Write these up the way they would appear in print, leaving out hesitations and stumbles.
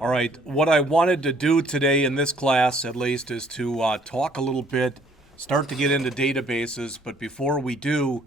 All right, what I wanted to do today in this class, at least, is to talk a little bit, start to get into databases. But before we do,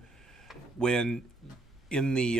when in the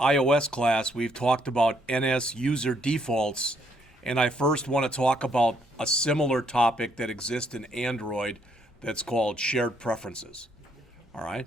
iOS class, we've talked about NS user defaults, and I first want to talk about a similar topic that exists in Android that's called shared preferences. All right,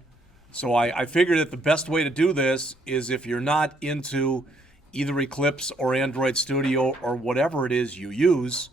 so I figured that the best way to do this is if you're not into either Eclipse or Android Studio or whatever it is you use,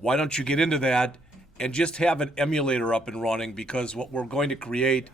why don't you get into that and just have an emulator up and running, because what we're going to create,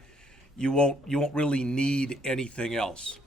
you won't really need anything else.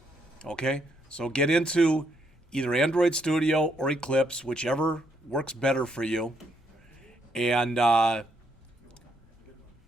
Okay? So get into either Android Studio or Eclipse, whichever works better for you, and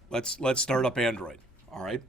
let's start up Android. All right?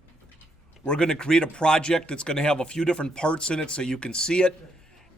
We're going to create a project that's going to have a few different parts in it so you can see it.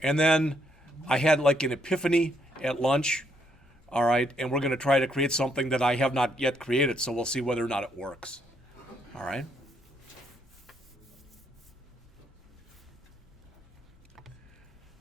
And then I had like an epiphany at lunch, all right, and we're going to try to create something that I have not yet created, so we'll see whether or not it works, all right?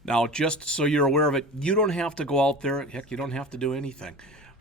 Now, just so you're aware of it, you don't have to go out there. Heck, you don't have to do anything.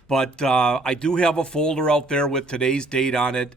But I do have a folder out there with today's date on it,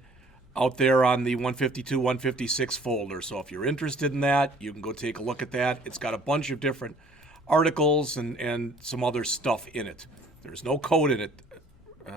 out there on the 152, 156 folder. So if you're interested in that, you can go take a look at that. It's got a bunch of different articles and some other stuff in it. There's no code in it.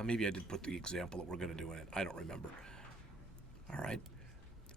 Maybe I did put the example that we're going to do in it. I don't remember. All right.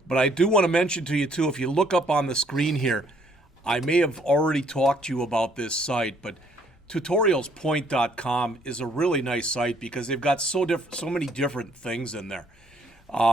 But I do want to mention to you, too, if you look up on the screen here, I may have already talked to you about this site, but tutorialspoint.com is a really nice site because they've got so many different things in there.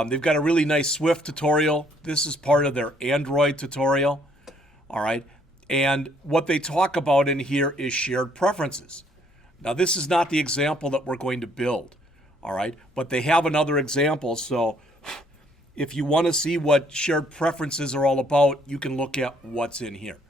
They've got a really nice Swift tutorial. This is part of their Android tutorial. All right. And what they talk about in here is shared preferences. Now, this is not the example that we're going to build. All right. But they have another example. So if you want to see what shared preferences are all about, you can look at what's in here.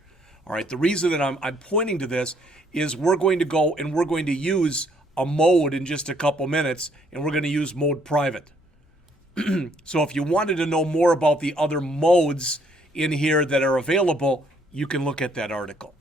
All right. The reason that I'm pointing to this is we're going to go and we're going to use a mode in just a couple minutes, and we're going to use mode private. So if you wanted to know more about the other modes in here that are available, you can look at that article.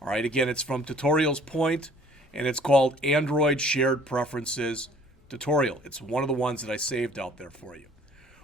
All right, again, it's from Tutorials Point, and it's called Android Shared Preferences Tutorial. It's one of the ones that I saved out there for you.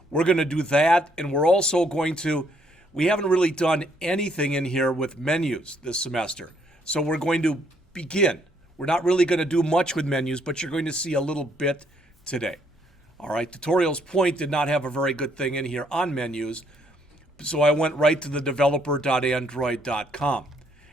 We're going to do that, and we're also going to, we haven't really done anything in here with menus this semester. So we're going to begin. We're not really going to do much with menus, but you're going to see a little bit today. All right, Tutorials Point did not have a very good thing in here on menus, so I went right to the developer.android.com.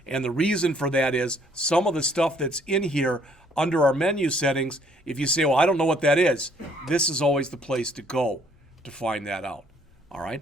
And the reason for that is some of the stuff that's in here under our menu settings, if you say, well, I don't know what that is, this is always the place to go to find that out. All right,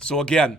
so again,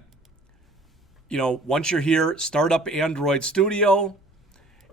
once you're here, start up Android Studio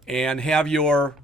and have your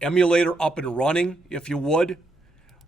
emulator up and running, if you would.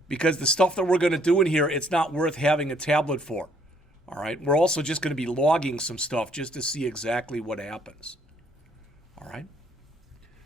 Because the stuff that we're going to do in here, it's not worth having a tablet for. All right. We're also just going to be logging some stuff just to see exactly what happens. All right.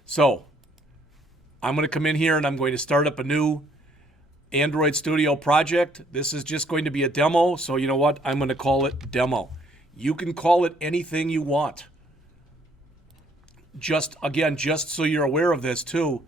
So I'm going to come in here and I'm going to start up a new Android Studio project. This is just going to be a demo. So you know what? I'm going to call it demo. You can call it anything you want. Just so you're aware of this too,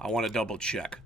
I want to double check.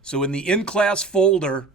So in the in-class folder,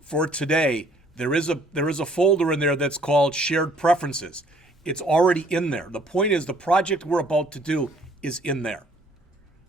for today, there is a folder in there that's called shared preferences. It's already in there. The point is the project we're about to do is in there.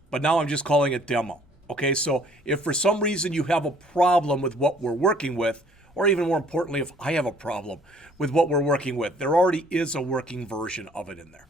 But now I'm just calling it demo. Okay, so if for some reason you have a problem with what we're working with, or even more importantly, if I have a problem with what we're working with, there already is a working version of it in there.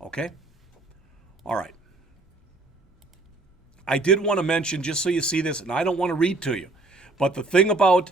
Okay? All right. I did want to mention, just so you see this, and I don't want to read to you, but the thing about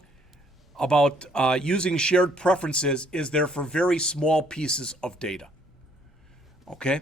using shared preferences is they're for very small pieces of data. Okay?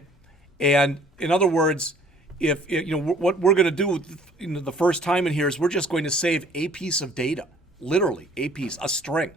And in other words, if what we're going to do the first time in here is we're just going to save a piece of data. Literally, a piece, a string,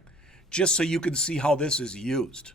just so you can see how this is used.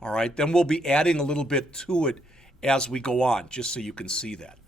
All right, then we'll be adding a little bit to it as we go on, just so you can see that.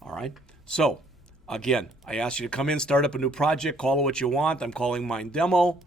All right, so Again, I asked you to come in, start up a new project, call it what you want. I'm calling mine demo.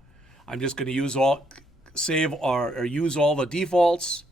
I'm just going to use use all the defaults,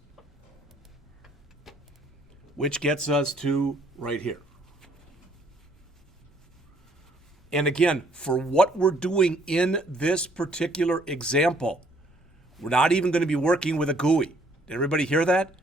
which gets us to right here. And again, for what we're doing in this particular example, we're not even going to be working with a GUI. Did everybody hear that?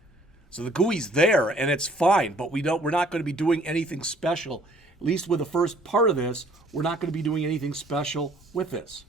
So the GUI's there and it's fine, but we're not going to be doing anything special. At least with the first part of this, we're not going to be doing anything special with this.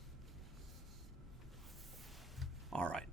All right.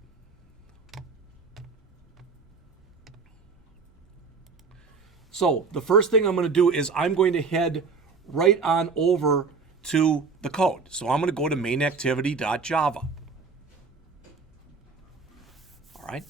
So the first thing I'm going to do is I'm going to head right on over to the code. So I'm going to go to mainactivity.java. All right.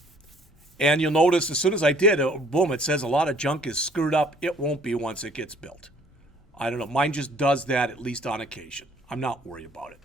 And you'll notice as soon as I did, boom, it says a lot of junk is screwed up. It won't be once it gets built. I don't know. Mine just does that at least on occasion. I'm not worried about it.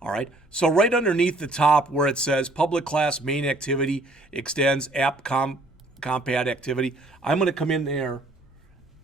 All right. So right underneath the top where it says public class main activity extends app compat activity, I'm going to come in there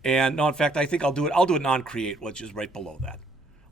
and no, in fact, I think I'll do it on create, which is right below that.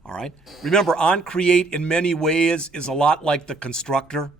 All right. Remember, on create in many ways is a lot like the constructor.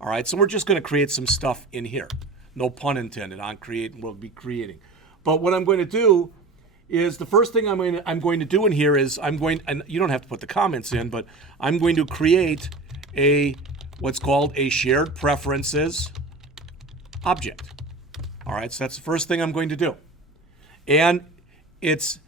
All right. So we're just going to create some stuff in here. No pun intended. On create, and we'll be creating. But what I'm going to do is the first thing I'm going to do in here is and you don't have to put the comments in, but I'm going to create what's called a shared preferences object. All right, so that's the first thing I'm going to do. And it's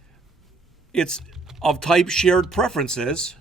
of type shared preferences.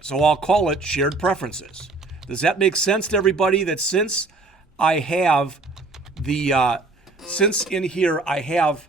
So I'll call it shared preferences. Does that make sense to everybody that since I have since in here I have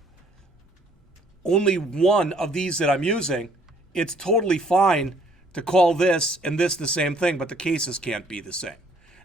only one of these that I'm using, it's totally fine to call this and this the same thing, but the cases can't be the same.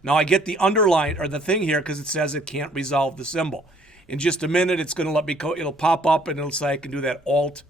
Now I get the underline or the thing here because it says it can't resolve the symbol. In just a minute, it's going to let me go. It'll pop up and it'll say I can do that Alt,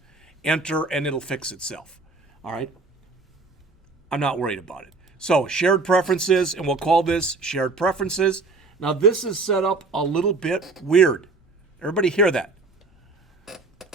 Enter, and it'll fix itself. All right. I'm not worried about it. So shared preferences, and we'll call this shared preferences. Now this is set up a little bit weird. Everybody hear that?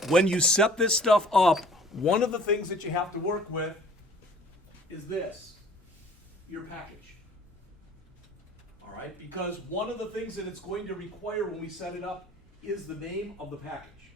When you set this stuff up, one of the things that you have to work with is this, your package. All right, because one of the things that it's going to require when we set it up is the name of the package.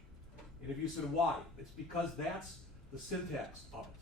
And if you said why, it's because that's the syntax of it.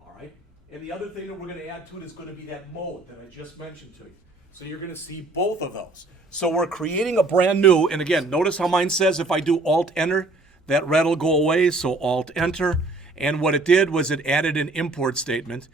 All right, and the other thing that we're going to add to it is going to be that mode that I just mentioned to you. So you're going to see both of those. So we're creating a brand new, and again, notice how mine says if I do Alt-Enter, that red will go away, so Alt-Enter. And what it did was it added an import statement.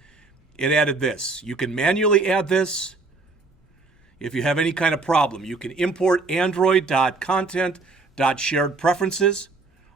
It added this. You can manually add this. If you have any kind of problem, you can import android.content.sharedpreferences,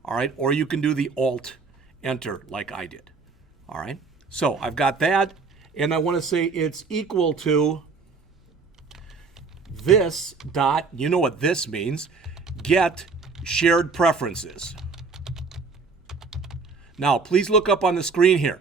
all right, or you can do the Alt-Enter like I did, all right? So I've got that, and I want to say it's equal to this dot, you know what this means, get shared preferences. Now, please look up on the screen here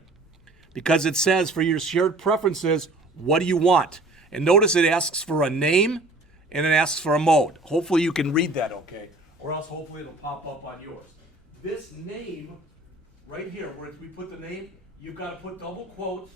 because it says for your shared preferences, what do you want? And notice it asks for a name and it asks for a mode. Hopefully you can read that okay, or else hopefully it'll pop up on yours. This name right here, where we put the name, you've got to put double quote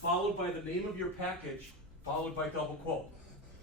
followed by the name of your package followed by double quote.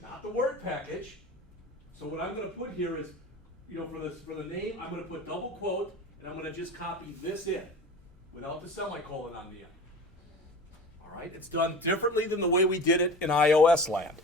Not the word package. So what I'm going to put here is, for the name, I'm going to put double quote, and I'm going to just copy this in without the semicolon on the end. All right, it's done differently than the way we did it in iOS land.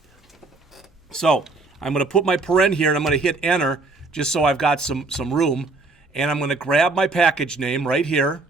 So I'm going to put my paren here, and I'm going to hit Enter just so I've got some room, and I'm going to grab my package name right here.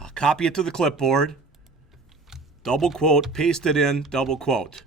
I'll copy it to the clipboard. Double quote, paste it in, double quote.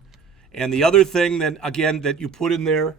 And the other thing then, again, that you put in there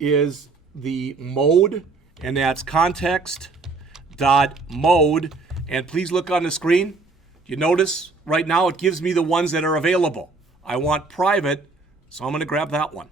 is the mode, and that's context.mode. And please look on the screen. You notice right now it gives me the ones that are available. I want private, so I'm going to grab that one.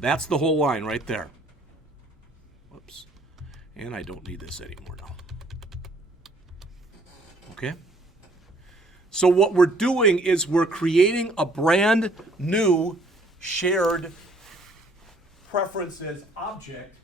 That's the whole line right there. Whoops. And I don't need this anymore now. Okay? So what we're doing is we're creating a brand new shared preferences object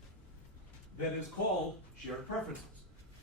that is called shared preferences.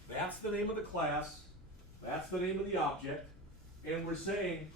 That's the name of the class, that's the name of the object, and we're saying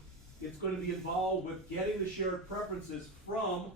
it's going to be involved with getting the shared preferences from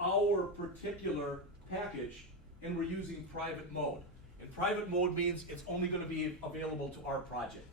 our particular package, and we're using private mode. And private mode means it's only going to be available to our project.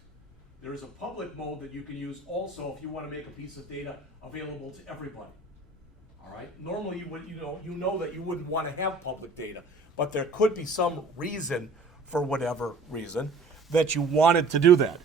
There is a public mode that you can use also if you want to make a piece of data available to everybody. All right. Normally, you know that you wouldn't want to have public data, but there could be some reason, for whatever reason, that you wanted to do that.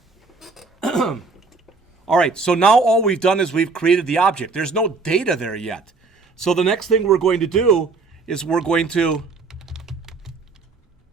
All right. So now all we've done is we've created the object. There's no data there yet. So the next thing we're going to do is we're going to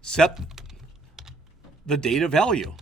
set the data value.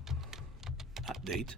Not date.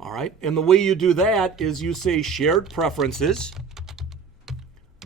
All right, and the way you do that is you say shared preferences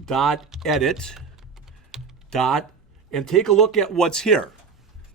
dot edit dot, and take a look at what's here.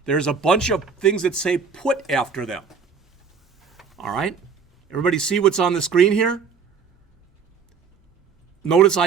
There's a bunch of things that say put after them. All right, everybody see what's on the screen here? Notice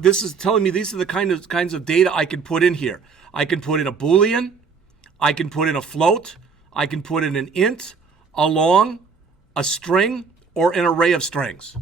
this is telling me these are the kinds of data I can put in here. I can put in a Boolean, I can put in a float, I can put in an int, a long, a string, or an array of strings.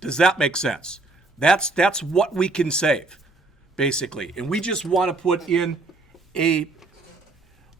Does that make sense? That's what we can save, basically. And we just want to put in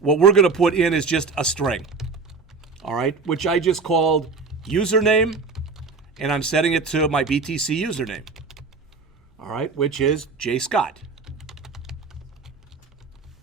what we're going to put in is just a string, all right, which I just called username, and I'm setting it to my BTC username, all right, which is jscott,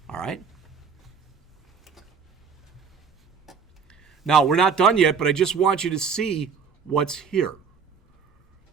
all right. Now, we're not done yet, but I just want you to see what's here.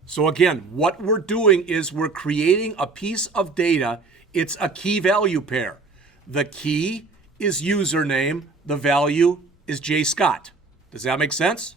So again, what we're doing is we're creating a piece of data. It's a key value pair. The key is username. The value is jscott. Does that make sense?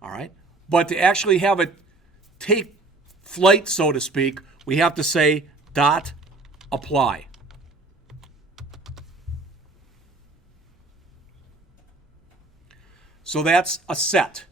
All right. But to actually have it take flight, so to speak, we have to say dot apply. So that's a set.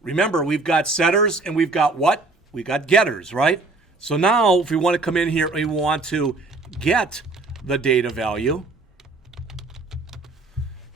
Remember, we've got setters and we've got what? We've got getters, right? So now if we want to come in here and we want to get the data value.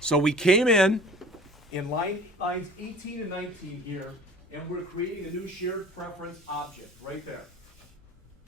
So we came in lines 18 and 19 here, and we're creating a new shared preference object right there.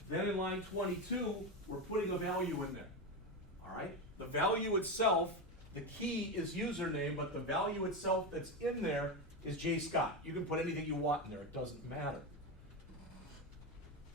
Then in line 22, we're putting a value in there. All right? The value itself, the key is username, but the value itself that's in there is jscott. You can put anything you want in there. It doesn't matter.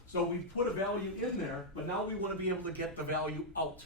So we put a value in there, but now we want to be able to get the value out.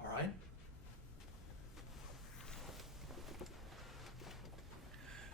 All right?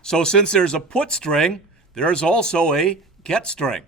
So since there's a put string, there's also a get string.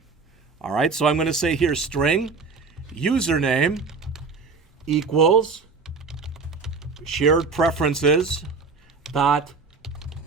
All right? So I'm going to say here string username equals shared preferences dot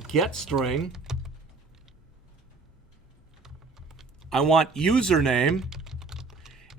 get string. I want username,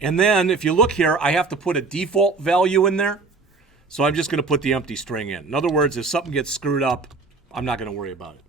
and then if you look here, I have to put a default value in there. So I'm just going to put the empty string in. In other words, if something gets screwed up, I'm not going to worry about it.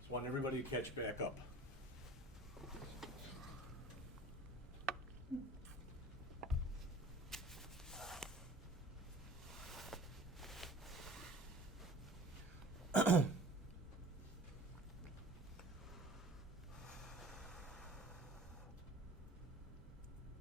Just want everybody to catch back up.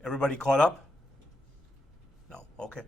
Everybody caught up? No, okay.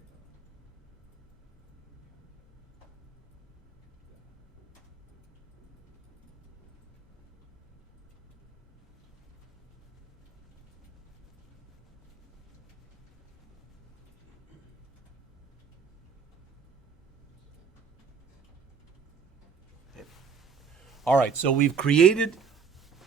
All right, so we've created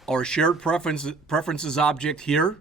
our shared preferences object here.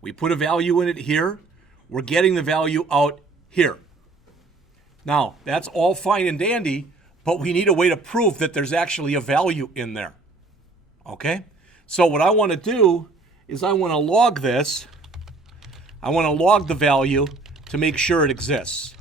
We put a value in it here. We're getting the value out here. Now, that's all fine and dandy, but we need a way to prove that there's actually a value in there. Okay? So what I want to do is I want to log this. I want to log the value to make sure it exists.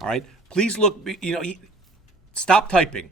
All right? Please look, stop typing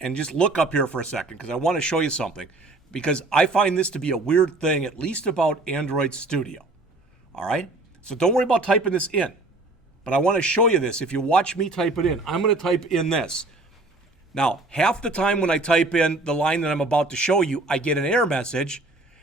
and just look up here for a second because I want to show you something. Because I find this to be a weird thing, at least about Android Studio. All right? So don't worry about typing this in. But I want to show you this. If you watch me type it in, I'm going to type in this. Now, half the time when I type in the line that I'm about to show you, I get an error message.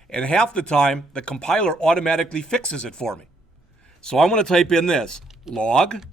And half the time, the compiler automatically fixes it for me. So I'm going to type in this, log.i.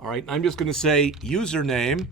All right, I'm just going to say username.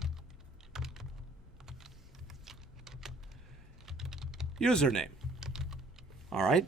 All right.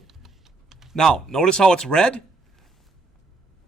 Now, notice how it's red?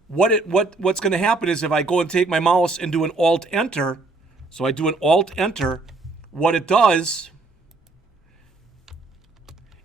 What's going to happen is if I go and take my mouse and do an Alt-Enter, so I do an Alt-Enter, what it does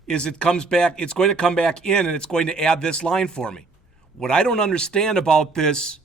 is it's going to come back in and it's going to add this line for me. What I don't understand about this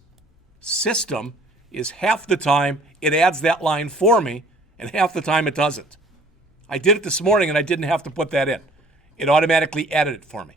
system is half the time it adds that line for me and half the time it doesn't. I did it this morning and I didn't have to put that in. It automatically added it for me.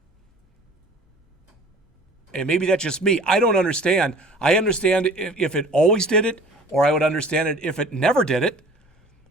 And maybe that's just me. I don't understand. I understand if it always did it, or I would understand it if it never did it.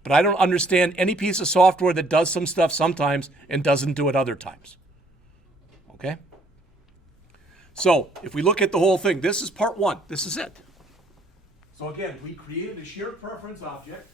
But I don't understand any piece of software that does some stuff sometimes and doesn't do it other times. Okay? So if we look at the whole thing, this is part one. This is it. So again, we created a shared preference object,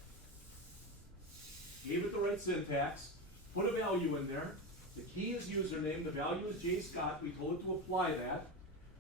gave it the right syntax, put a value in there. The key is username. The value is jscott. We told it to apply that.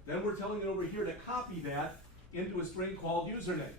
Then we're telling it over here to copy that into a string called username.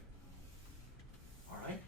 All right?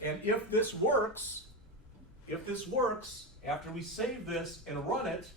And if this works, after we save this and run it,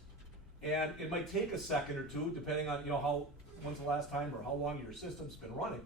and it might take a second or two, depending on when's the last time or how long your system's been running,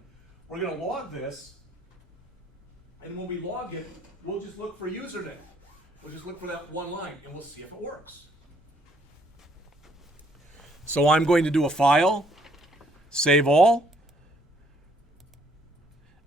we're going to log this, and when we log it, we'll just look for username. We'll just look for that one line, and we'll see if it works. So I'm going to do a file, save all,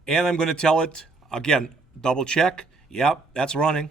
and I'm going to tell it, again, double check, yep, that's running.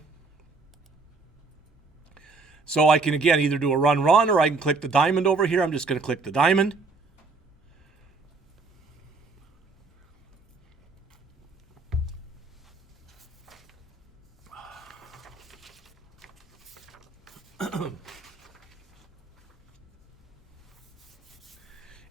So I can, again, either do a run, or I can click the diamond over here. I'm just going to click the diamond.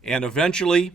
And eventually,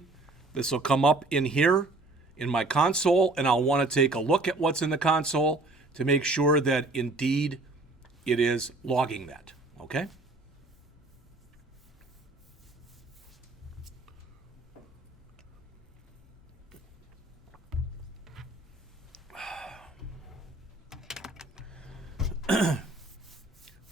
this will come up in here in my console, and I'll want to take a look at what's in the console to make sure that indeed it is logging that, okay?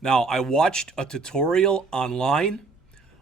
Now, I watched a tutorial online.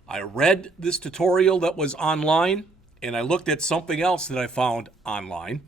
I read this tutorial that was online, and I looked at something else that I found online,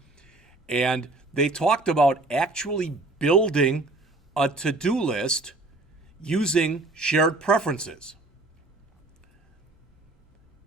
and they talked about actually building a to-do list using shared preferences.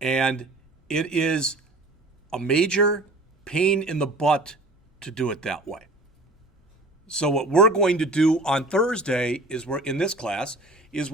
And it is a major pain in the butt to do it that way. So what we're going to do on Thursday is we're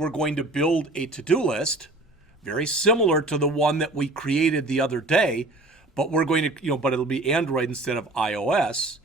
going to build a to-do list very similar to the one that we created the other day, but we're going to, but it'll be Android instead of iOS.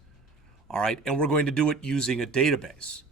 All right, and we're going to do it using a database.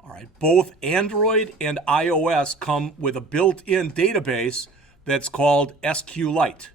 All right, both Android and iOS come with a built-in database that's called SQLite,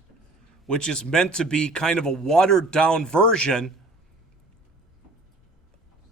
which is meant to be kind of a watered-down version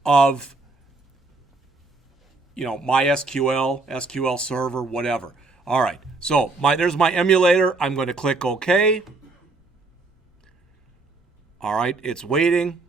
of, MySQL, SQL Server, whatever. All right, so there's my emulator. I'm going to click OK. All right, it's waiting.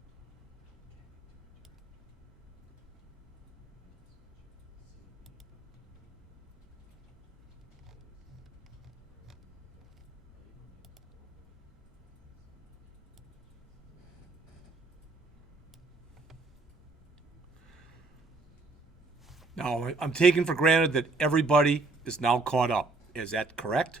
Now, I'm taking for granted that everybody is now caught up. Is that correct?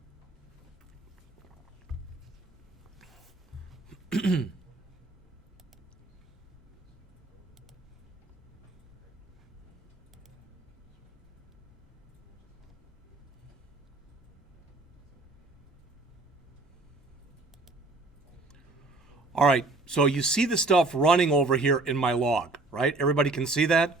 All right, so you see the stuff running over here in my log, right? Everybody can see that?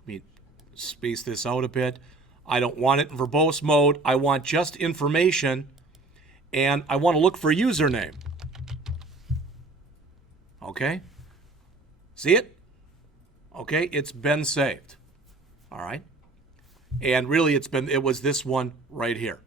Let me space this out a bit. I don't want it in verbose mode. I want just information, and I want to look for a username. Okay? See it? Okay, it's been saved. All right? And really it was this one right here.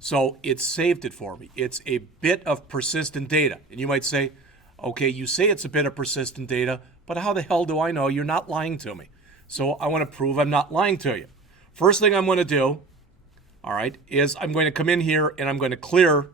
So it saved it for me. It's a bit of persistent data. And you might say, okay, you say it's a bit of persistent data, but how the hell do I know you're not lying to me? So I want to prove I'm not lying to you. First thing I'm going to do, all right, is I'm going to come in here and I'm going to clear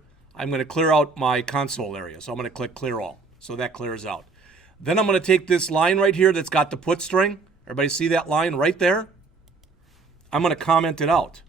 out my console area. So I'm going to click clear all. So that clears out. Then I'm going to take this line right here that's got the put string. Everybody see that line right there? I'm going to comment it out.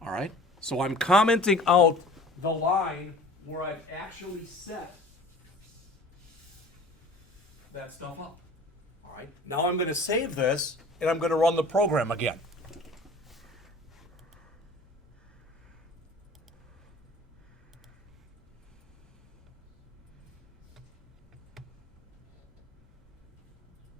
All right? So I'm commenting out the line where I've actually set that stuff up. All right? Now I'm going to save this and I'm going to run the program again.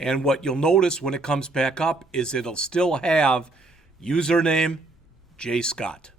And what you'll notice when it comes back up is it'll still have username J. Scott.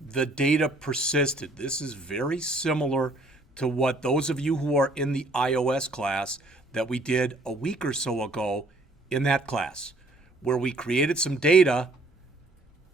The data persisted. This is very similar to what those of you who are in the iOS class that we did a week or so ago in that class, where we created some data,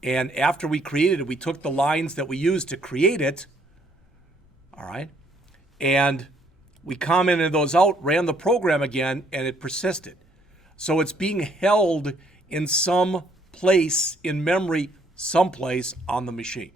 and after we created it, we took the lines that we used to create it, all right, and we commented those out, ran the program again, and it persisted. So it's being held in some place in memory, someplace on the machine.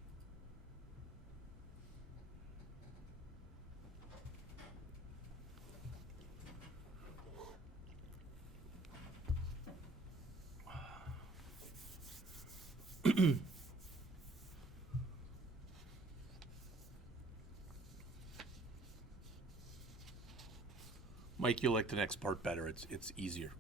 Mike, you'll like the next part better. It's easier.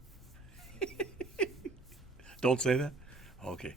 Don't say that? Okay.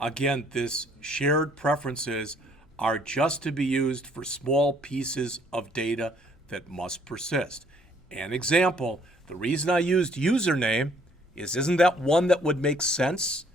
Again, this shared preferences are just to be used for small pieces of data that must persist. An example, the reason I used username is, isn't that one that would make sense?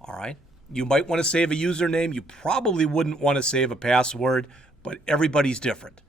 All right. You might want to save a username. You probably wouldn't want to save a password, but everybody's different.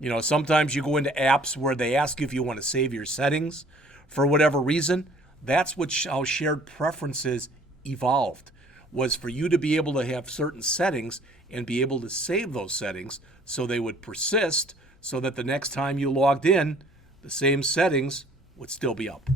You know, sometimes you go into apps where they ask you if you want to save your settings for whatever reason. That's how shared preferences evolved, was for you to be able to have certain settings and be able to save those settings so they would persist, so that the next time you logged in, the same settings would still be up.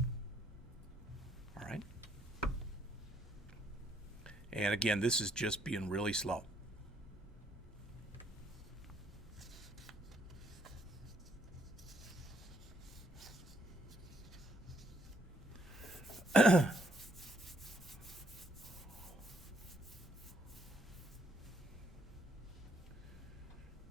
All right? And again, this is just being really slow.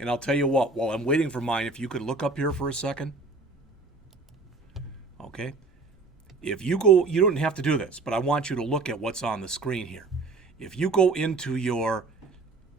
And I'll tell you what, while I'm waiting for mine, if you could look up here for a second. Okay? If you go, you don't have to do this, but I want you to look at what's on the screen here. If you go into your,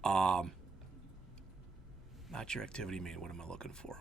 not your activity main, what am I looking for?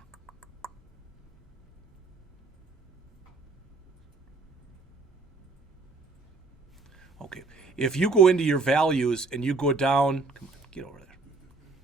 Okay. If you go into your values and you go down, come on, get over there.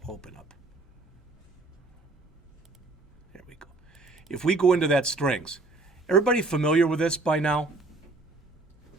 Open up. There we go. If we go into that strings, everybody familiar with this by now?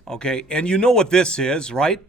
Okay, and you know what this is, right?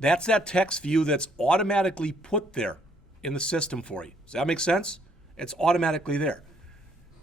That's that text view that's automatically put there in the system for you. Does that make sense? It's automatically there.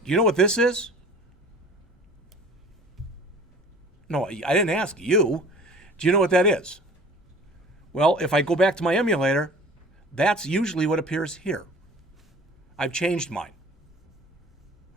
Do you know what this is? No, I didn't ask you. Do you know what that is? Well, if I go back to my emulator, that's usually what appears here. I've changed mine.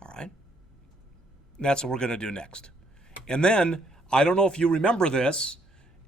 All right? And that's what we're going to do next. And then, I don't know if you remember this,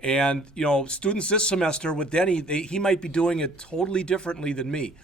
and students this semester with Denny, he might be doing it totally differently than me.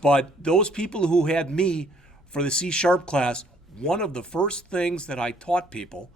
But those people who had me for the C# class, one of the first things that I taught people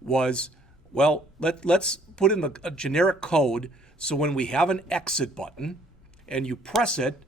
was, well, let's put in a generic code so when we have an exit button and you press it,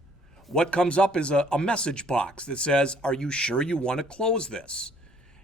what comes up is a message box that says, are you sure you want to close this?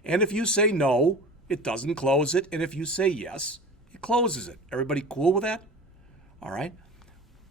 And if you say no, it doesn't close it. And if you say yes, it closes it. Everybody cool with that? All right.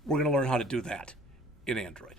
We're going to learn how to do that in Android.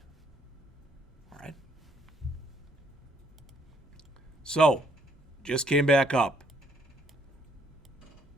All right. So, just came back up.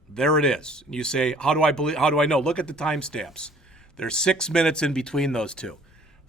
There it is. And you say, how do I know? Look at the timestamps. There's 6 minutes in between those two.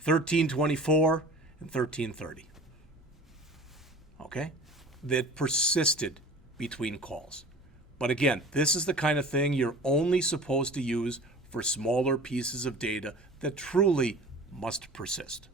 13:24 and 13:30. Okay? That persisted between calls. But again, this is the kind of thing you're only supposed to use for smaller pieces of data that truly must persist.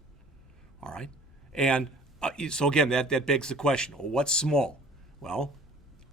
All right? And so again, that begs the question, well, what's small? Well,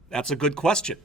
that's a good question.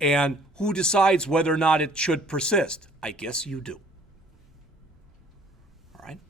And who decides whether or not it should persist? I guess you do. All right?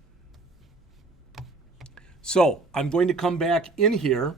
So I'm going to come back in here.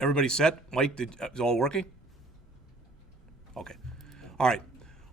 Everybody set? Mike, is it all working? Okay. All right.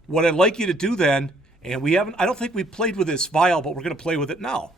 What I'd like you to do then, and I don't think we played with this file, but we're going to play with it now.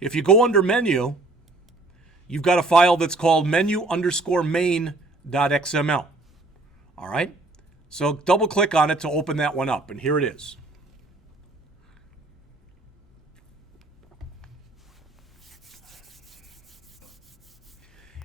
If you go under menu, you've got a file that's called menu_main.xml. All right? So double click on it to open that one up, and here it is.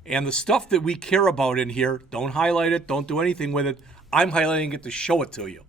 And the stuff that we care about in here, don't highlight it, don't do anything with it. I'm highlighting it to show it to you.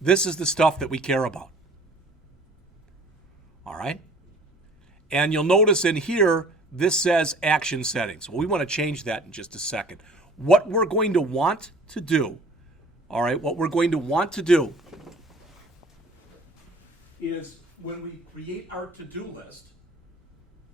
This is the stuff that we care about. All right? And you'll notice in here, this says action settings. Well, we want to change that in just a second. What we're going to want to do, all right, what we're going to want to do is when we create our to-do list,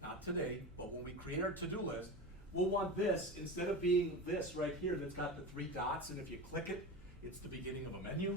not today, but when we create our to-do list, we'll want this, instead of being this right here that's got the 3 dots, and if you click it, it's the beginning of a menu,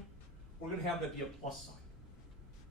we're going to have that be a plus sign.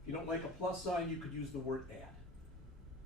If you don't like a plus sign, you could use the word add.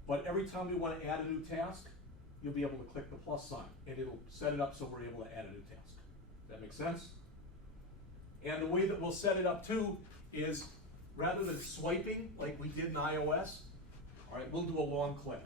But every time we want to add a new task, you'll be able to click the plus sign, and it'll set it up so we're able to add a new task. Does that make sense? And the way that we'll set it up too is, rather than swiping like we did in iOS, all right, we'll do a long click.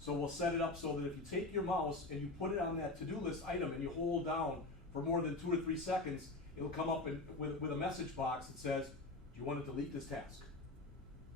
So we'll set it up so that if you take your mouse and you put it on that to-do list item and you hold down for more than 2 or 3 seconds, it'll come up with a message box that says, do you want to delete this task?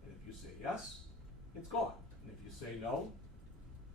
And if you say yes, it's gone. And if you say no,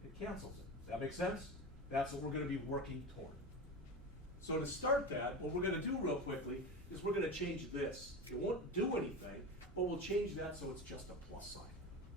it cancels it. Does that make sense? That's what we're going to be working toward. So to start that, what we're going to do real quickly is we're going to change this. It won't do anything, but we'll change that so it's just a plus sign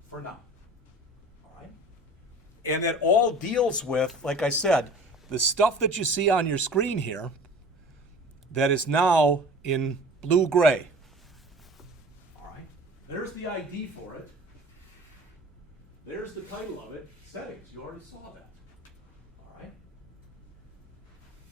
for now. All right? And that all deals with, like I said, the stuff that you see on your screen here that is now in blue-gray. All right? There's the ID for it. There's the title of it, settings. You already saw that. All right?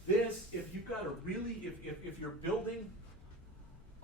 This, if you've got a really, if you're building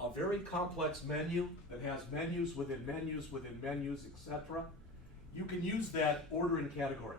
a very complex menu that has menus within menus within menus, etc., you can use that order and category.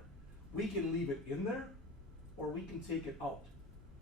We can leave it in there, or we can take it out.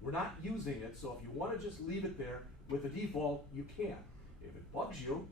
We're not using it, so if you want to just leave it there with the default, you can. If it bugs you,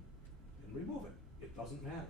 then remove it. It doesn't matter.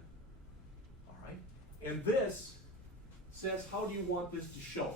All right? And this says, how do you want this to show?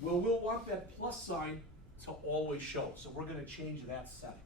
Well, we'll want that plus sign to always show. So we're going to change that setting.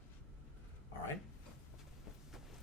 All right?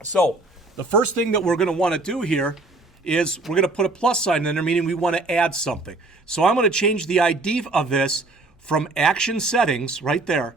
So the first thing that we're going to want to do here is we're going to put a plus sign in there, meaning we want to add something. So I'm going to change the ID of this from action settings, right there.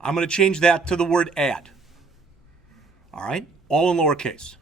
I'm going to change that to the word add. All right? All in lowercase.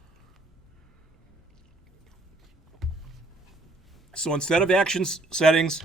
So instead of action settings,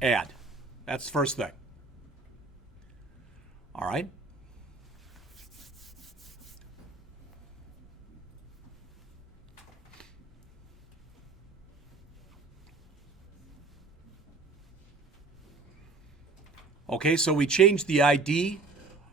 add. That's the first thing. All right? Okay, so we changed the ID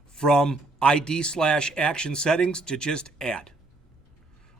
from ID/action settings to just add.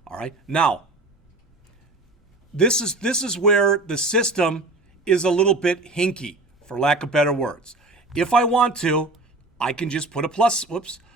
All right, now, this is where the system is a little bit hinky, for lack of better words. If I want to, I can just put a plus,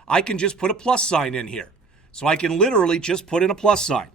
I can just put a plus sign in here. So I can literally just put in a plus sign.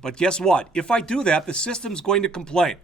But guess what? If I do that, the system's going to complain.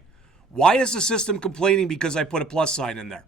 Why is the system complaining because I put a plus sign in there?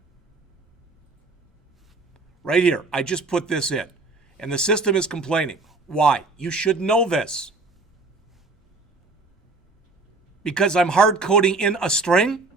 Right here, I just put this in. And the system is complaining. Why? You should know this. Because I'm hard coding in a string?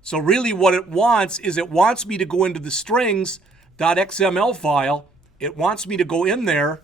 So really what it wants is it wants me to go into the strings.xml file. It wants me to go in there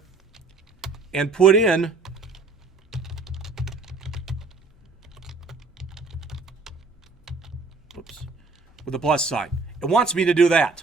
and put in with a plus sign. It wants me to do that.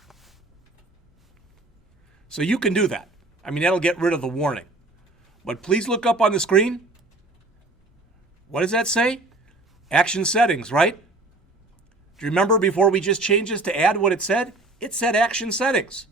So you can do that. I mean, that'll get rid of the warning. But please look up on the screen. What does that say? Action settings, right? Do you remember before we just changed this to add what it said? It said action settings.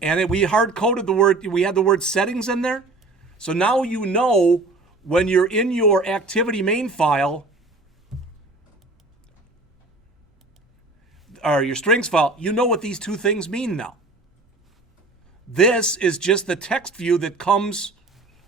And we hard-coded the word, we had the word settings in there. So now you know when you're in your activity main file, or your strings file, you know what these two things mean now. This is just the text view that comes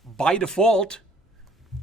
by default,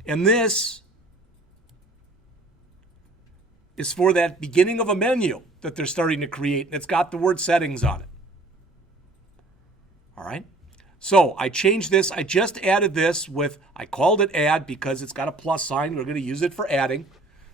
and this is for that beginning of a menu that they're starting to create, and it's got the word settings on it. All right? So I changed this. I just added this with, I called it add because it's got a plus sign. We're going to use it for adding.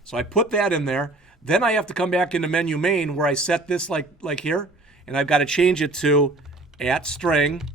So I put that in there. Then I have to come back into menu main where I set this like here, and I've got to change it to @string/add.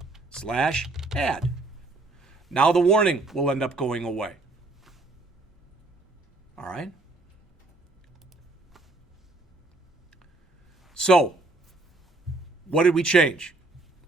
Now the warning will end up going away. All right? So, what did we change?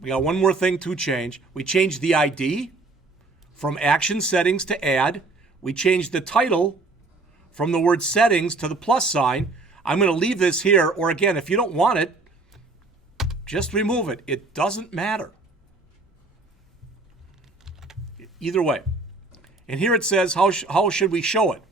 We got one more thing to change. We changed the ID from action settings to add. We changed the title from the word settings to the plus sign. I'm going to leave this here, or again, if you don't want it, just remove it. It doesn't matter. Either way. And here it says, how should we show it?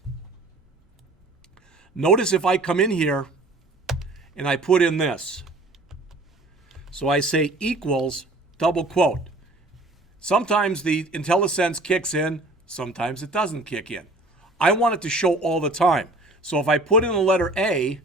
Notice if I come in here and I put in this. So I say equals, double quote. Sometimes the IntelliSense kicks in, sometimes it doesn't kick in. I want it to show all the time. So if I put in the letter A,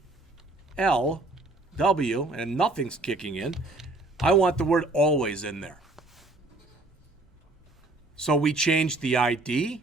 L, W, and nothing's kicking in, I want the word always in there. So we changed the ID,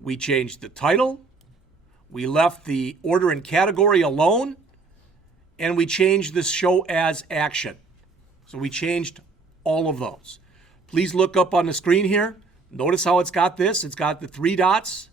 we changed the title, we left the order and category alone, and we changed the show as action. So we changed all of those. Please look up on the screen here. Notice how it's got this. It's got the 3 dots.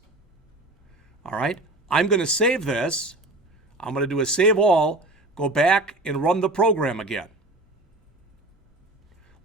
All right. I'm going to save this. I'm going to do a save all, go back and run the program again.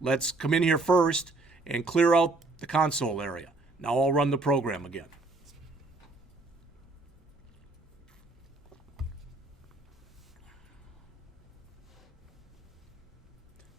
Let's come in here first and clear out the console area. Now I'll run the program again.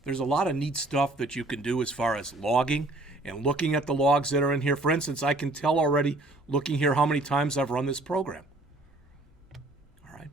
There's a lot of neat stuff that you can do as far as logging and looking at the logs that are in here. For instance, I can tell already, looking here, how many times I've run this program. All right.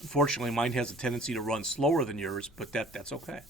Unfortunately, mine has a tendency to run slower than yours, but that's okay.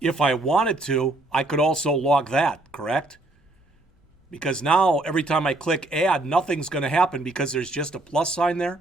if I wanted to, I could also log that, correct? Because now every time I click add, nothing's going to happen because there's just a plus sign there.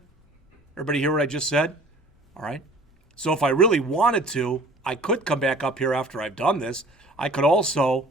Everybody hear what I just said? All right. So if I really wanted to, I could come back up here after I've done this. I could also,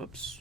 oops.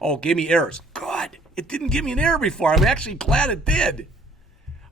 Oh, it gave me errors. Good. It didn't give me an error before. I'm actually glad it did.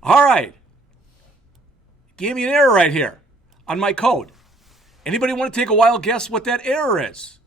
All right. It gave me an error right here on my code. Anybody want to take a wild guess what that error is?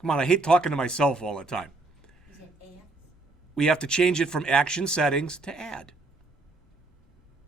Come on, I hate talking to myself all the time. Is it add? We have to change it from action settings to add.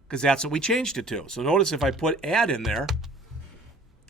Because that's what we changed it to. So notice if I put add in there,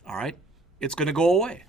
all right, it's going to go away.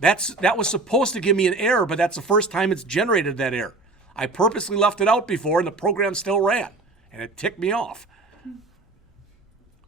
That was supposed to give me an error, but that's the first time it's generated that error. I purposely left it out before, and the program still ran, and it ticked me off.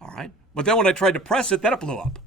All right, but then when I tried to press it, then it blew up.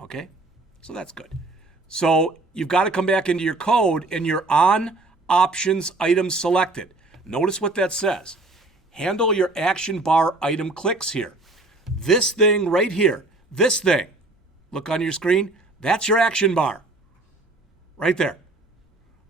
Okay, so that's good. So you've got to come back into your code, and you're on options items selected. Notice what that says. Handle your action bar item clicks here. This thing right here, this thing, look on your screen, that's your action bar. Right there.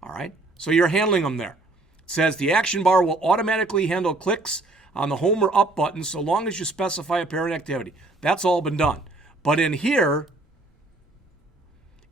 All right, so you're handling them there. It says the action bar will automatically handle clicks on the home or up button so long as you specify a parent activity. That's all been done. But in here,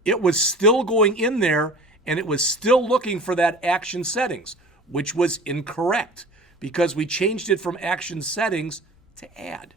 it was still going in there and it was still looking for that action settings, which was incorrect because we changed it from action settings to add.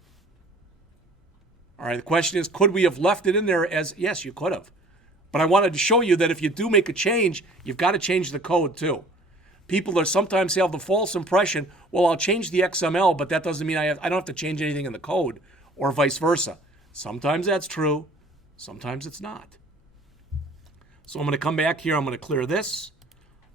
All right, the question is, could we have left it in there as, yes, you could have. But I wanted to show you that if you do make a change, you've got to change the code too. People are sometimes have the false impression, well, I'll change the XML, but that doesn't mean I don't have to change anything in the code, or vice versa. Sometimes that's true, sometimes it's not. So I'm going to come back here, I'm going to clear this.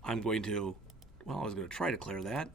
I'm going to, well, I was going to try to clear that.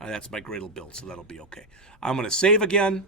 That's my Gradle build, so that'll be okay. I'm going to save again,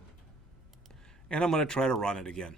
and I'm going to try to run it again.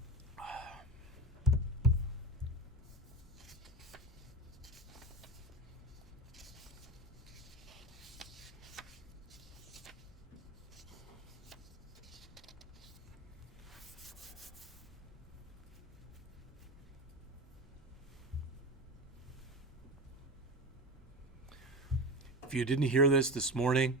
If you didn't hear this morning,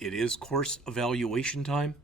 it is course evaluation time.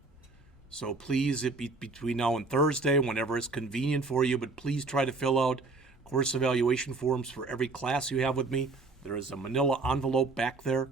So please, between now and Thursday, whenever it's convenient for you, but please try to fill out course evaluation forms for every class you have with me. There is a manila envelope back there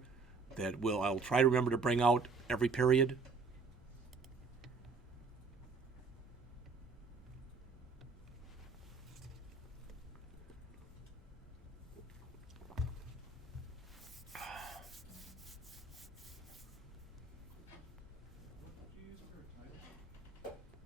that I'll try to remember to bring out every period.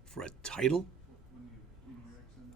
For a title?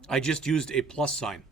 I just used a plus sign.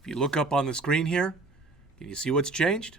If you look up on the screen here, can you see what's changed?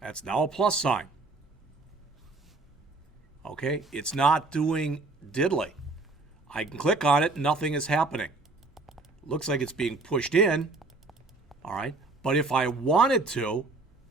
That's now a plus sign. Okay, it's not doing diddly. I can click on it, nothing is happening. Looks like it's being pushed in, all right? But if I wanted to,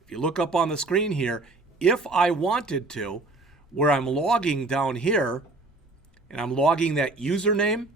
if you look up on the screen here, if I wanted to, where I'm logging down here, and I'm logging that username,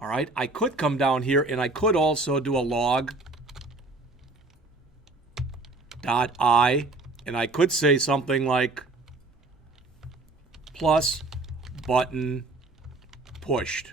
all right, I could come down here and I could also do a log.I, and I could say something like plus button pushed.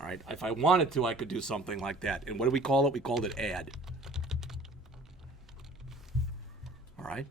All right, if I wanted to, I could do something like that. And what do we call it? We called it add. All right.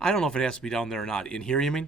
I don't know if it has to be down there or not. In here, you mean?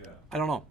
Yeah. I don't know.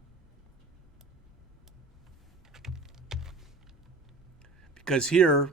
Because here,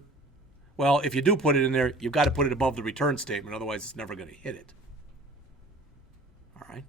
Well, if you do put it in there, you've got to put it above the return statement. Otherwise, it's never going to hit it. All right.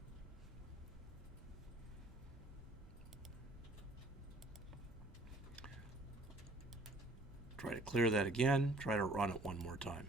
Try to clear that again. Try to run it one more time.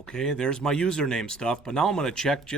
Okay, there's my username stuff, but now I'm going to check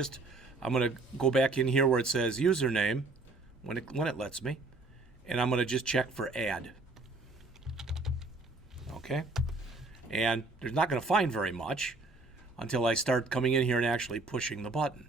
I'm going to go back in here where it says username, when it lets me, and I'm going to just check for add. Okay, and there's not going to find very much until I start coming in here and actually pushing the button.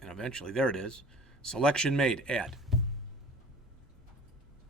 And eventually, there it is. Selection made, add.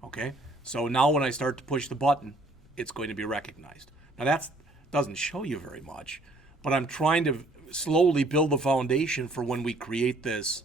Okay. So now when I start to push the button, it's going to be recognized. Now that doesn't show you very much, but I'm trying to slowly build the foundation for when we create this,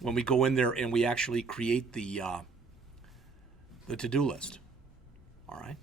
when we go in there and we actually create the to-do list. All right.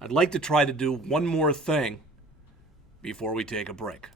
I'd like to try to do one more thing before we take a break.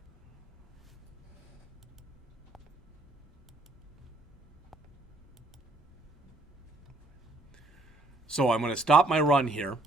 So I'm going to stop my run here,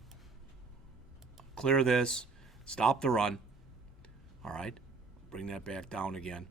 clear this, stop the run. All right, bring that back down again.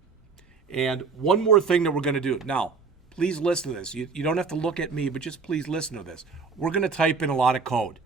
And one more thing that we're going to do. Now, please listen to this. You don't have to look at me, but just please listen to this. We're going to type in a lot of code.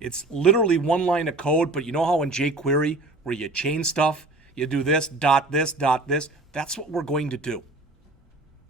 It's literally one line of code, but you know how in jQuery where you chain stuff, you do this, dot this, dot this? That's what we're going to do.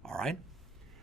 All right?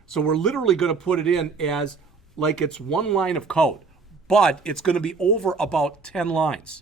So we're literally going to put it in as like it's one line of code, but it's going to be over about 10 lines.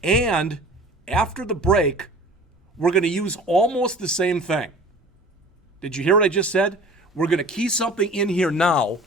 And after the break, we're going to use almost the same thing. Did you hear what I just said? We're going to key something in here now,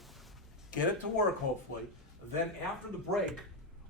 get it to work hopefully. Then after the break,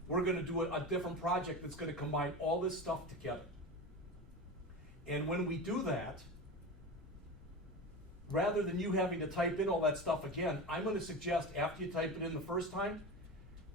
we're going to do a different project that's going to combine all this stuff together. And when we do that, rather than you having to type in all that stuff again, I'm going to suggest after you type it in the first time,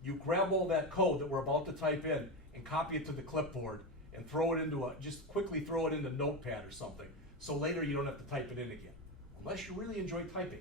you grab all that code that we're about to type in and copy it to the clipboard and throw it into just quickly throw it into Notepad or something. So later you don't have to type it in again, unless you really enjoy typing.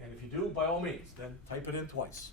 And if you do, by all means, then type it in twice.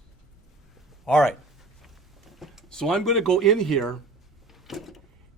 All right. So I'm going to go in here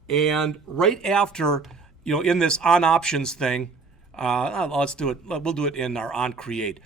and right after, in this on options thing, let's do it. We'll do it in our on create.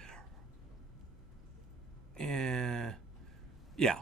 Yeah,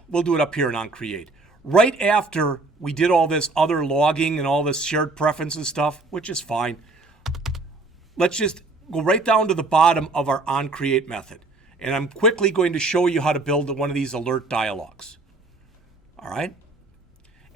we'll do it up here in on create. Right after we did all this other logging and all this shared preferences stuff, which is fine, let's just go right down to the bottom of our on create method. And I'm quickly going to show you how to build one of these alert dialogues. All right?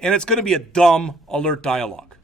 And it's going to be a dumb alert dialogue,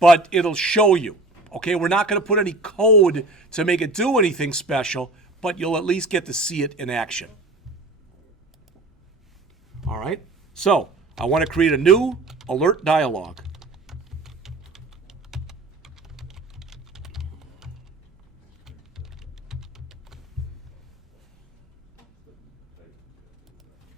but it'll show you. Okay, we're not going to put any code to make it do anything special, but you'll at least get to see it in action. All right, so I want to create a new alert dialog.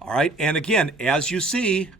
All right, and again, as you see,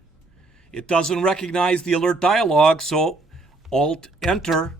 it doesn't recognize the alert dialog, so Alt-Enter,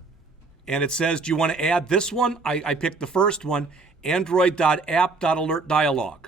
and it says, do you want to add this one? I picked the first one, android.app.alert dialog.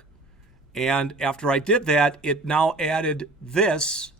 And after I did that, it now added this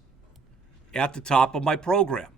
at the top of my program.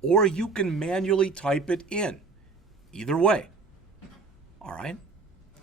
Or you can manually type it in. Either way. All right?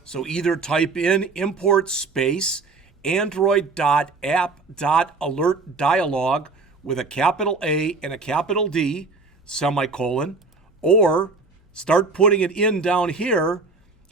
So either type in import space android.app.alert dialog with a capital A and a capital D, semicolon, or start putting it in down here,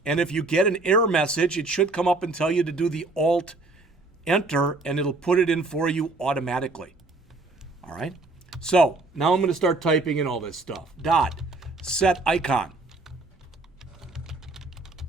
and if you get an error message, it should come up and tell you to do the Alt Enter, and it'll put it in for you automatically. All right? So now I'm going to start typing in all this stuff. Dot set icon.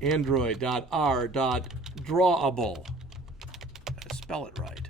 Android.r.drawable. Gotta spell it right.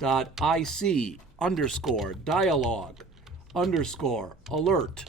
.ic underscore dialog underscore alert.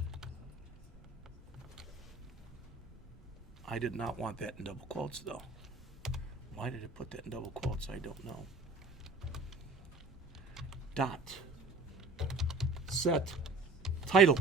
I did not want that in double quotes though. Why did it put that in double quotes? I don't know. Dot set title.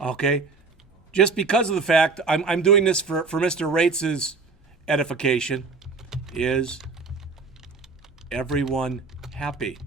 Okay. Just because of the fact I'm doing this for Mr. Rates' edification, is everyone happy?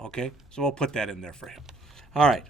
Okay, so we'll put that in there for him. All right.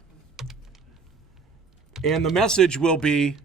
And the message will be,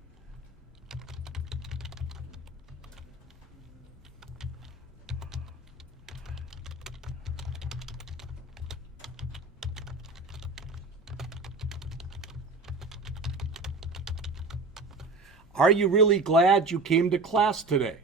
are you really glad you came to class today?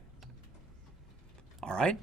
All right.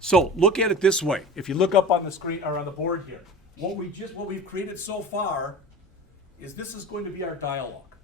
So look at it this way. If you look up on the screen or on the board here, what we've created so far is this is going to be our dialogue.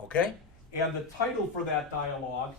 Okay? And the title for that dialogue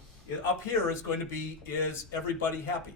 up here is going to be, is everybody happy?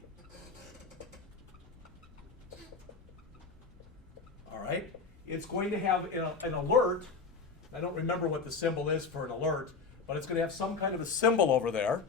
All right? It's going to have an alert. I don't remember what the symbol is for an alert, but it's going to have some kind of a symbol over there.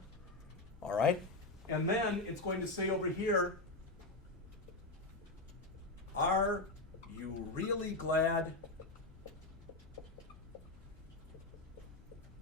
All right? And then it's going to say over here, are you really glad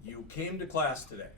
you came to class today?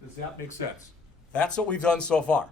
Does that make sense? That's what we've done so far.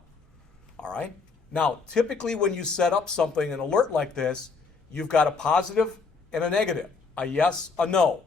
All right? Now, typically when you set up something, an alert like this, you've got a positive and a negative, a yes, a no.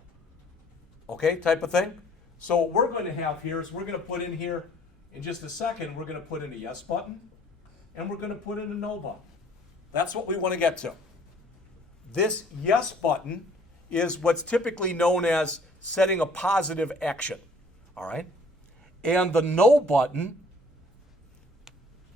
Okay, type of thing. So what we're going to have here is we're going to put in here, in just a second, we're going to put in a yes button, and we're going to put in a no button. That's what we want to get to. This yes button is what's typically known as setting a positive action. All right? And the no button,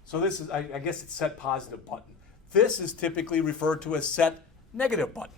so this is, I guess it's set positive button. This is typically referred to as set negative button.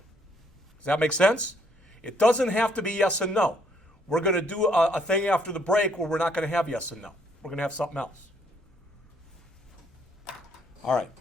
Does that make sense? It doesn't have to be yes and no. We're going to do a thing after the break where we're not going to have yes and no. We're going to have something else. All right.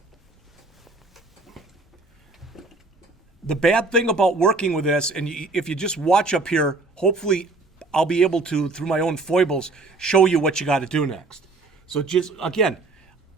The bad thing about working with this, and if you just watch up here, hopefully I'll be able to, through my own foibles, show you what you got to do next. So just, again,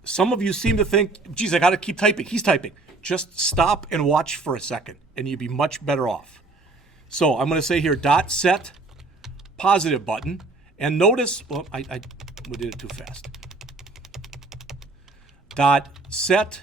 some of you seem to think, geez, I got to keep typing. He's typing. Just stop and watch for a second, and you'd be much better off. So I'm going to say here, dot set positive button, and notice, well, we did it too fast. Dot set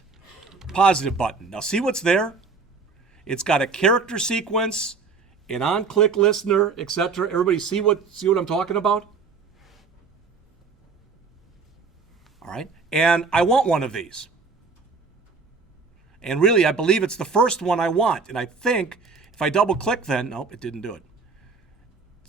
positive button. Now see what's there? It's got a character sequence, an on-click listener, etc. Everybody see what I'm talking about? All right, and I want one of these. And really, I believe it's the first one I want, and I think if I double-click then, nope, it didn't do it.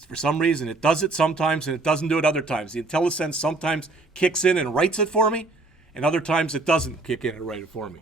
For some reason, it does it sometimes, and it doesn't do it other times. The IntelliSense sometimes kicks in and writes it for me, and other times it doesn't kick in and write it for me.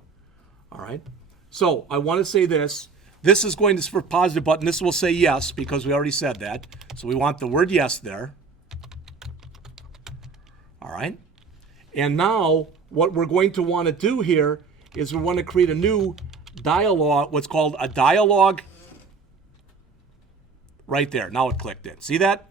All right? So I want to say this. This is going to, for positive button, this will say yes, because we already said that. So we want the word yes there. All right? And now, what we're going to want to do here is we want to create a new dialogue, what's called a dialogue. Right there. Now it clicked in. See that?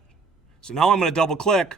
So now I'm going to double click.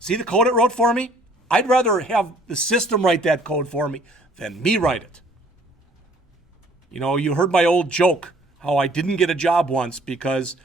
See the code it wrote for me? I'd rather have the system write that code for me than me write it. You know, you heard my old joke, how I didn't get a job once because,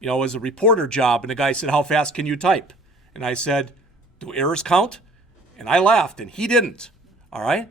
you know, it was a reporter job, and the guy said, how fast can you type? And I said, do errors count? And I laughed, and he didn't. All right?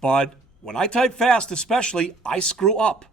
But when I type fast especially, I screw up.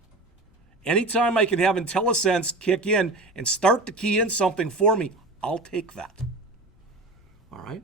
Anytime I can have IntelliSense kick in and start to key in something for me, I'll take that. All right?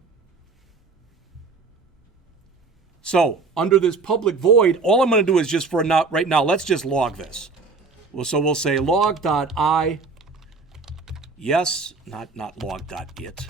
So under this public void, all I'm going to do is just for now, right now, let's just log this. Well, so we'll say log.I, yes, not log.it,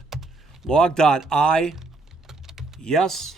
log.I, yes,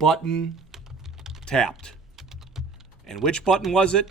button tapped. And which button was it?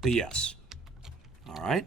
The yes. All right.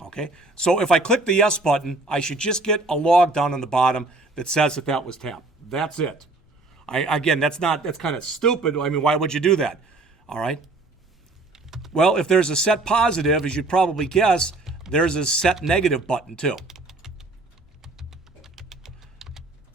Okay. So if I click the yes button, I should just get a log down on the bottom that says that that was tapped. That's it. Again, that's kind of stupid. I mean, why would you do that? All right. Well, if there's a set positive, as you'd probably guess, there's a set negative button too.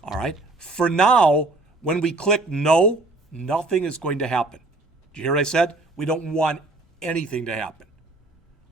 All right. For now, when we click no, nothing is going to happen. Did you hear what I said? We don't want anything to happen.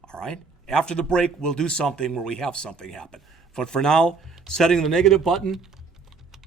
All right. After the break, we'll do something where we have something happen. But for now, setting the negative button,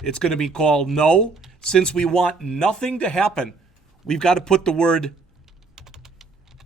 it's going to be called no. Since we want nothing to happen, we've got to put the word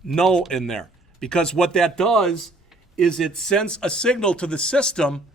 no in there. Because what that does is it sends a signal to the system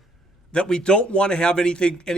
that we don't want to have any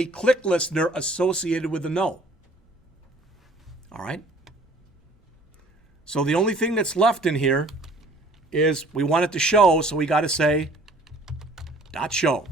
click listener associated with the no. All right? So the only thing that's left in here is we want it to show, so we got to say .show.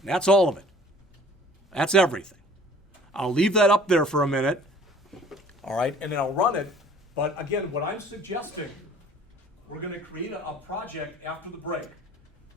And that's all of it. That's everything. I'll leave that up there for a minute, all right, and then I'll run it. But again, what I'm suggesting, we're going to create a project after the break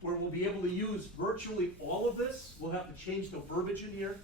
where we'll be able to use virtually all of this. We'll have to change the verbiage in here,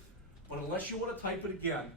but unless you want to type it again,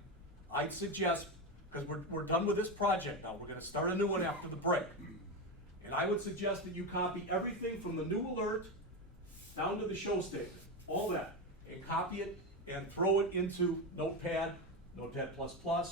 I'd suggest, because we're done with this project now, we're going to start a new one after the break. And I would suggest that you copy everything from the new alert down to the show statement, all that, and copy it and throw it into Notepad, Notepad++,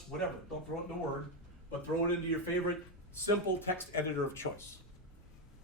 whatever. Don't throw it in a Word, but throw it into your favorite simple text editor of choice.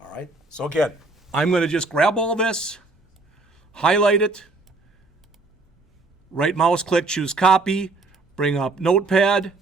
All right? So again, I'm going to just grab all this, highlight it, right mouse click, choose copy, bring up Notepad.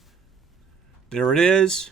There it is.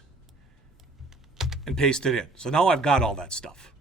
And paste it in. So now I've got all that stuff.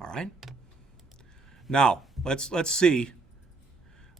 All right? Now, let's see.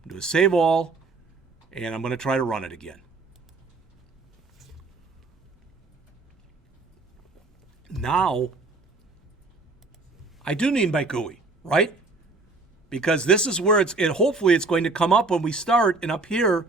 Do a save all, and I'm going to try to run it again. Now, I do need my GUI, right? Because this is where hopefully it's going to come up when we start, and up here,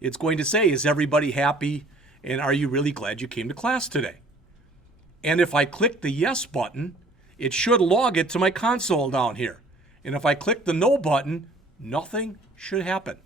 it's going to say, is everybody happy, and are you really glad you came to class today? And if I click the yes button, it should log it to my console down here. And if I click the no button, nothing should happen.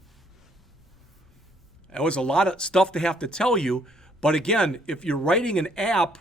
That was a lot of stuff to have to tell you. But again, if you're writing an app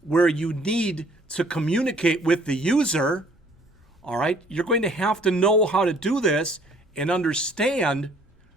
where you need to communicate with the user, all right, you're going to have to know how to do this and understand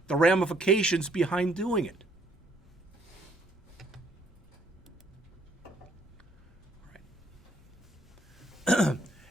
the ramifications behind doing it.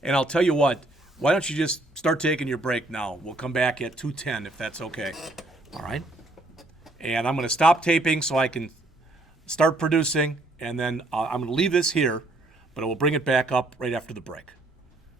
And I'll tell you what, why don't you just start taking your break now? We'll come back at 2:10 if that's okay. All right? And I'm going to stop taping so I can start producing, and then I'm going to leave this here, but I will bring it back up right after the break.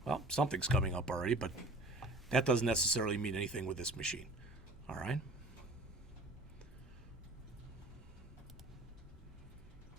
Well, something's coming up already, but that doesn't necessarily mean anything with this machine. All right?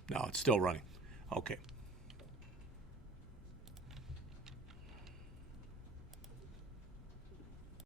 No, it's still running. Okay.